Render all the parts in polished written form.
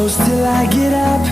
close till I get up.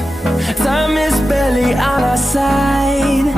Time is barely on our side.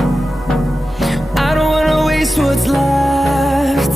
I don't wanna waste what's left.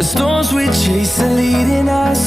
The storms we chase are leading us,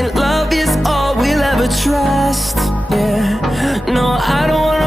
and love is all we'll ever trust. Yeah, no, I don't wanna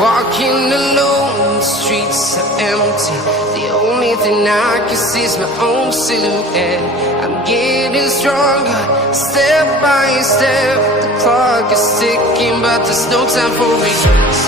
walking alone, the streets are empty. The only thing I can see is my own silhouette. I'm getting stronger, step by step. The clock is ticking, but there's no time for regrets.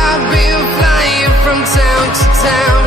I've been flying from town to town,